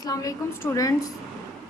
Assalamu alaikum students.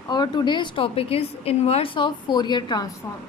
Our today's topic is inverse of Fourier transform.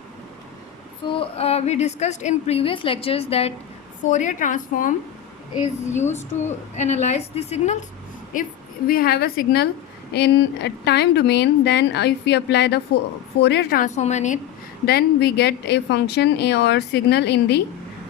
So we discussed in previous lectures that Fourier transform is used to analyze the signals. If we have a signal in a time domain, then if we apply the Fourier transform on it, then we get a function or signal in the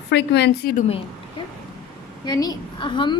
frequency domain. यानी हम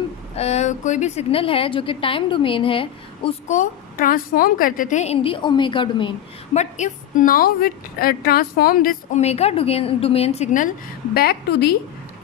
कोई भी signal है जो कि time domain है उसको transform करते थे in the omega domain, but if now we transform this omega domain signal back to the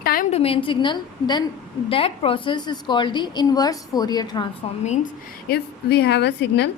time domain signal, then that process is called the inverse Fourier transform. Means if we have a signal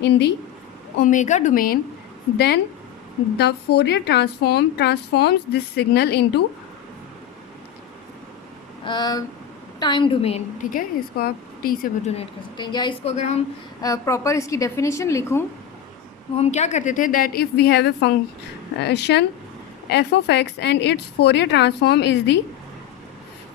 in the omega domain, then the Fourier transform transforms this signal into time domain. ठीक है, इसको आप T से भी donate कर सकते हैं, या इसको अगर हम प्रॉपर इसकी डेफिनेशन लिखूं वो हम क्या करते थे that if we have a function F of X and its Fourier transform is the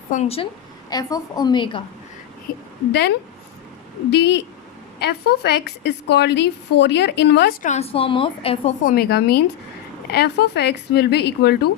function F of omega, then the F of X is called the Fourier inverse transform of F of omega. Means F of X will be equal to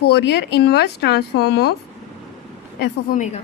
Fourier inverse transform of f of omega.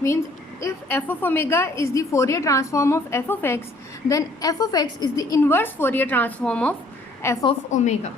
Means if f of omega is the Fourier transform of f of x, then f of x is the inverse Fourier transform of f of omega.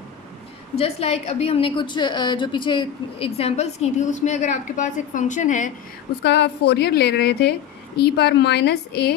Just like अभी हमने कुछ जो पीछे examples की थी उसमें अगर आपके पास एक फंक्शन है उसका फोरियर ले रहे थे e पावर माइनस ए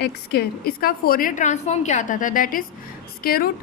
एक्स स्क्वायर, इसका फोरियर ट्रांसफॉर्म क्या आता था that is square root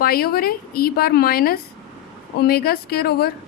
pi over A E power minus omega square over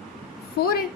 4a.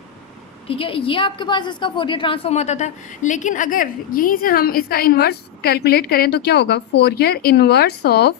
ठीक है, ये आपके पास इसका फोरियर ट्रांसफॉर्म आता था. लेकिन अगर यहीं से हम इसका इन्वर्स कैलकुलेट करें तो क्या होगा, Fourier inverse of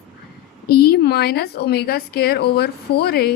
E minus omega square over 4a,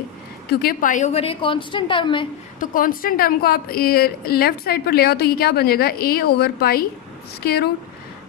क्योंकि पाई ओवर ए कांस्टेंट टर्म है तो कांस्टेंट टर्म को आप लेफ्ट साइड पर ले आओ तो ये क्या बन जाएगा a over pi square root,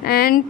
and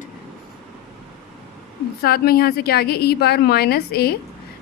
साथ में यहाँ से क्या आ गया ई पावर माइनस ए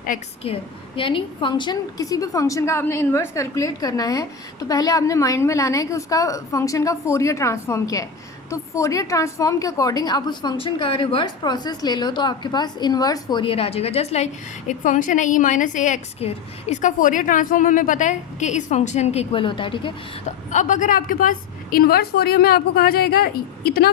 एक्स स्क्वायर. यानी फंक्शन, किसी भी फंक्शन का आपने इन्वर्स कैलकुलेट करना है तो पहले आपने माइंड में लाना है कि उसका फंक्शन का फोरियर ट्रांसफॉर्म क्या है. तो फोरियर ट्रांसफॉर्म के अकॉर्डिंग आप उस फंक्शन का रिवर्स प्रोसेस ले लो तो आपके पास इन्वर्स फोरियर आ जाएगा. जस्ट लाइक एक फंक्शन है ई माइनस ए एक्स स्क्वायर, इसका फोरियर ट्रांसफॉर्म हमें पता है कि इस फंक्शन के इक्वल होता है. ठीक है, तो अब अगर आपके पास इन्वर्स फोरियर में आपको कहा जाएगा इतना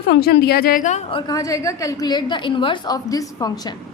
फंक्शन दिया जाएगा और कहा जाएगा calculate the inverse of this function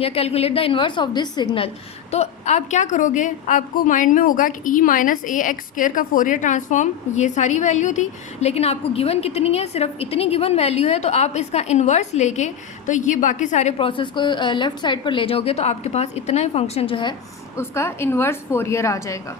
या calculate the inverse of this signal, तो आप क्या करोगे, आपको माइंड में होगा कि ई माइनस ए एक्स स्क्वायर का फोरियर ट्रांसफॉर्म ये सारी वैल्यू थी, लेकिन आपको गिवन कितनी है, सिर्फ इतनी गिवन वैल्यू है, तो आप इसका इन्वर्स लेके तो ये बाकी सारे प्रोसेस को लेफ़्ट साइड पर ले जाओगे तो आपके पास इतना ही फंक्शन जो है उसका इन्वर्स फोरियर आ जाएगा.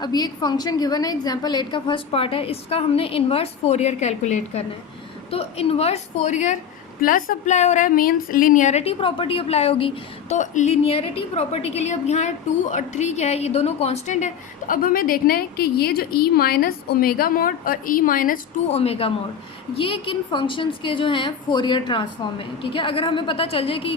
अब ये एक फंक्शन गिवन है, एग्जाम्पल 8 का फर्स्ट पार्ट है, इसका हमने इन्वर्स फोरियर कैलकुलेट करना है. तो इन्वर्स फोरियर प्लस अप्लाई हो रहा है, मीन्स लिनियरिटी प्रॉपर्टी अप्लाई होगी. तो लिनियरिटी प्रॉपर्टी के लिए अब यहाँ 2 और 3 क्या है, ये दोनों कांस्टेंट है. तो अब हमें देखना है कि ये जो e माइनस ओमेगा मॉड और e माइनस 2 ओमेगा मॉड ये किन फंक्शंस के जो हैं फोरियर ट्रांसफॉर्म है. ठीक है, अगर हमें पता चल जाए कि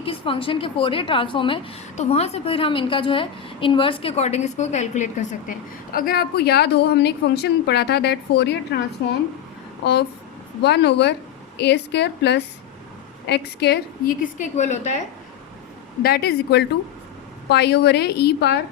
किस फंक्शन के फोरियर ट्रांसफॉर्म है तो वहाँ से फिर हम इनका जो है इन्वर्स के अकॉर्डिंग इसको कैलकुलेट कर सकते हैं. तो अगर आपको याद हो हमने एक फंक्शन पढ़ा था that Fourier transform of 1 over A square plus x square, ये किसके इक्वल होता है that is equal to pi over A E power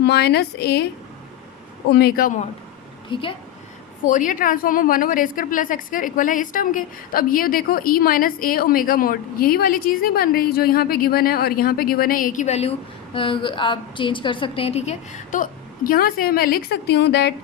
minus A omega mod. ठीक है, Fourier transform of 1 over A square plus x square equal है इस term के. तो अब ये देखो E minus A omega mod यही वाली चीज़ नहीं बन रही जो यहाँ पे गिवन है और यहाँ पे गिवन है, ए की वैल्यू आप चेंज कर सकते हैं. ठीक है, तो यहाँ से मैं लिख सकती हूँ that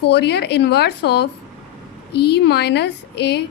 Fourier inverse of E minus A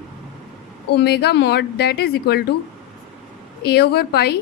omega mod that is equal to A over pi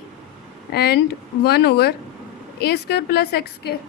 and 1 over A square plus x square.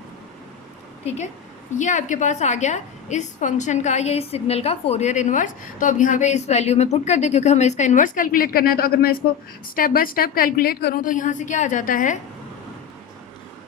ठीक है, ये आपके पास आ गया इस फंक्शन का या इस सिग्नल का फोरियर इन्वर्स. तो अब यहाँ पे इस वैल्यू में पुट कर दे क्योंकि हमें इसका इन्वर्स कैलकुलेट करना है. तो अगर मैं इसको स्टेप बाय स्टेप कैलकुलेट करूँ तो यहाँ से क्या आ जाता है,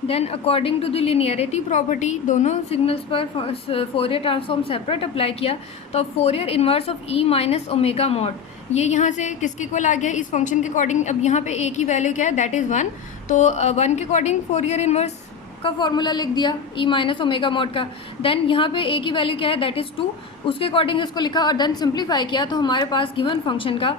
then according to the linearity property दोनों सिग्नल्स पर फोरियर ट्रांसफॉर्म सेपरेट अप्लाई किया तो अब Fourier inverse of E minus omega mod ये यहाँ से किसके इक्वल आ गया इस फंक्शन के अकॉर्डिंग. अब यहाँ पे ए की वैल्यू क्या है दैट इज़ 1, तो 1 के अकॉर्डिंग फोरियर इन्वर्स का फॉर्मूला लिख दिया ई माइनस ओमेगा मॉड का। देन यहाँ पे ए की वैल्यू क्या है, दैट इज़ 2, उसके अकॉर्डिंग इसको लिखा और देन सिंप्लीफाई किया, तो हमारे पास गिवन फंक्शन का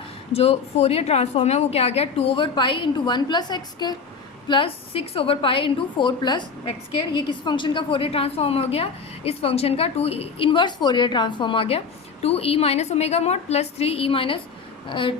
जो फोरियर ट्रांसफॉर्म है वो क्या आ गया, 2/पाई into 1 plus x square plus 6/पाई इंटू 4 प्लस एक्स स्क्वायर। ये किस फंक्शन का फोरियर ट्रांसफॉर्म हो गया, इस फंक्शन का 2 इनवर्स फोरियर ट्रांसफॉर्म आ गया, 2 e minus omega mod plus 3 e minus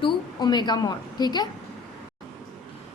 2 omega mod. ठीक है,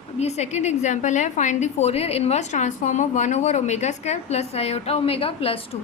अब ये सेकंड एग्जांपल है, find the Fourier inverse transform of 1/ओमेगा square plus iota omega plus 2।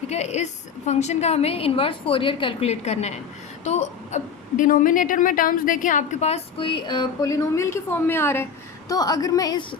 ठीक है, इस फंक्शन का हमें इनवर्स फोरियर कैलकुलेट करना है। तो अब डिनोमिनेटर में टर्म्स देखें, आपके पास कोई पोलिनोमियल की फॉर्म में आ रहा है, तो अगर मैं इस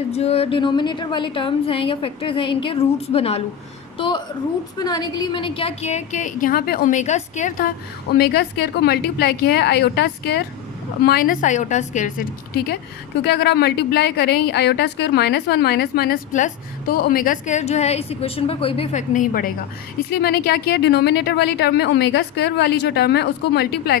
जो डिनोमिनेटर वाले टर्म्स हैं या फैक्टर्स हैं इनके रूट्स बना लूँ, तो रूट्स बनाने के लिए मैंने क्या किया है कि यहाँ पे ओमेगा स्क्वायर था, ओमेगा स्क्वायर को मल्टीप्लाई किया है iota square minus iota square से। ठीक है, क्योंकि अगर आप मल्टीप्लाई करें iota square -1 minus minus plus, तो ओमेगा स्क्वायर जो है इस इक्वेशन पर कोई भी इफेक्ट नहीं पड़ेगा। इसलिए मैंने क्या किया, डिनोमिनेटर वाली टर्म में ओमेगा स्क्वायर वाली जो टर्म है उसको मल्टीप्लाई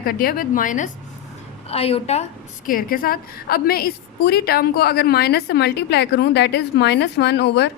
कर दिया विद माइनस आयोटा स्क्वायर के साथ। अब मैं इस पूरी टर्म को अगर माइनस से मल्टीप्लाई करूँ, that is -1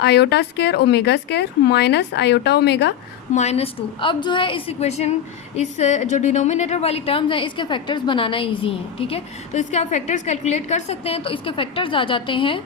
iota square omega square minus iota omega -2। अब जो है इस इक्वेशन, इस जो डिनोमिनेटर वाली टर्म्स हैं इसके फैक्टर्स बनाना इजी है। ठीक है, तो इसके आप फैक्टर्स कैलकुलेट कर सकते हैं। तो इसके फैक्टर्स आ जाते हैं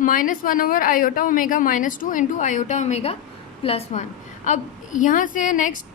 -1 iota omega -2 into iota omega +1। अब यहाँ से नेक्स्ट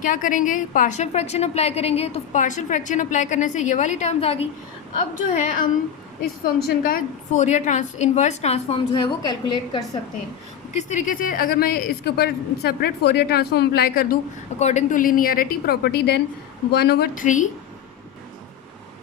क्या करेंगे, पार्शियल फ्रैक्शन अप्लाई करेंगे। तो पार्शियल फ्रैक्शन अप्लाई करने से ये वाली टर्म्स आ गई। अब जो है हम इस फंक्शन का फोरियर इनवर्स ट्रांसफॉर्म जो है वो कैलकुलेट कर सकते हैं। किस तरीके से, अगर मैं इसके ऊपर सेपरेट फोरियर ट्रांसफॉर्म अप्लाई कर दूँ according to linearity property, then 1/3,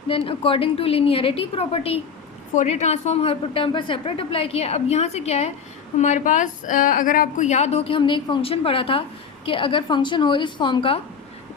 then according to linearity property Fourier transform हर टर्म पर सेपरेट अप्लाई किया। अब यहाँ से क्या है हमारे पास, अगर आपको याद हो कि हमने एक फंक्शन पढ़ा था कि अगर फंक्शन हो इस फॉर्म का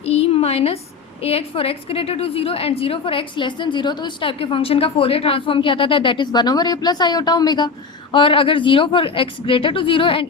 e minus ax for x greater to 0 and 0 for x less than 0, तो इस टाइप के फंक्शन का फोरियर ट्रांसफॉर्म क्या आता था, that is 1/a plus iota omega. और अगर 0 for x greater to 0 and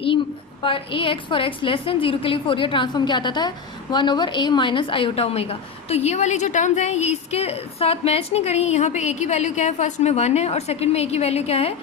ax for x less than 0 के लिए फोरियर ट्रांसफॉर्म क्या आता था, 1/a माइनस आयोटा ओमेगा। तो ये वाली जो टर्म्स हैं ये इसके साथ मैच नहीं करी। यहाँ पे a की वैल्यू क्या है, फर्स्ट में 1 है और सेकंड में a की वैल्यू क्या है,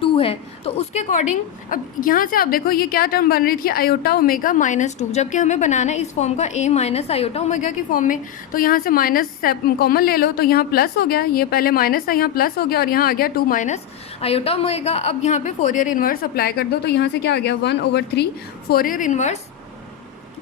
2 है। तो उसके अकॉर्डिंग अब यहाँ से आप देखो ये क्या टर्म बन रही थी, आयोटा ओमेगा -2, जबकि हमें बनाना है इस फॉर्म का a माइनस आयोटा ओमेगा की फॉर्म में। तो यहाँ से माइनस कॉमन ले लो, तो यहाँ प्लस हो गया, ये पहले माइनस था यहाँ प्लस हो गया और यहाँ आ गया 2 माइनस आयोटा ओमेगा। अब यहाँ पे फोरियर इन्वर्स अप्लाई कर दो, तो यहाँ से क्या आ गया 1/3 Fourier inverse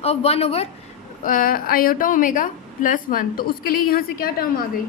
of 1 iota omega +1। तो उसके लिए यहाँ से क्या टर्म आ गई,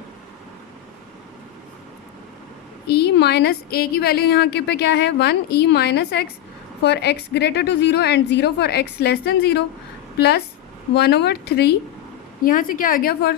ई माइनस ए की वैल्यू यहाँ के पे क्या है 1, e minus x for x greater to 0 and 0 for x less than 0 plus 1/3, यहाँ से क्या आ गया for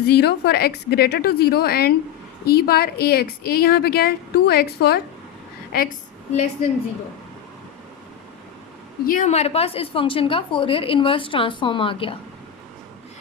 0 for x greater to 0 and e bar a x, ए यहाँ पे क्या है 2x for x less than 0। ये हमारे पास इस फंक्शन का फोरियर इन्वर्स ट्रांसफॉर्म आ गया।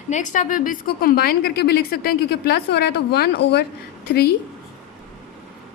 नेक्स्ट आप इसको कंबाइन करके भी लिख सकते हैं क्योंकि प्लस हो रहा है, तो 1/3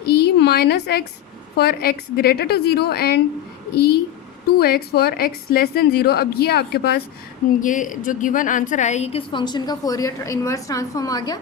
e minus x for x greater to 0 and e 2x for x less than 0। अब ये आपके पास ये जो गिवन आंसर आया ये किस फंक्शन का फोरियर इन्वर्स ट्रांसफॉर्म आ गया,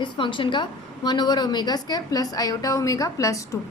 इस फंक्शन का 1/ओमेगा स्क्वायर प्लस आयोटा ओमेगा +2।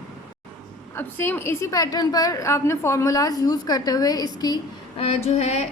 अब सेम इसी पैटर्न पर आपने फार्मूलाज यूज़ करते हुए इसकी जो है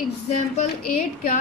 एग्जाम्पल 8 का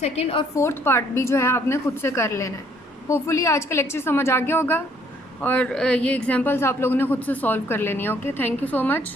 सेकेंड और फोर्थ पार्ट भी जो है आपने खुद से कर लेना है। होपफुली आज का लेक्चर समझ आ गया होगा और ये एग्जांपल्स आप लोगों ने खुद से सॉल्व कर लेनी है। Okay, thank you so much.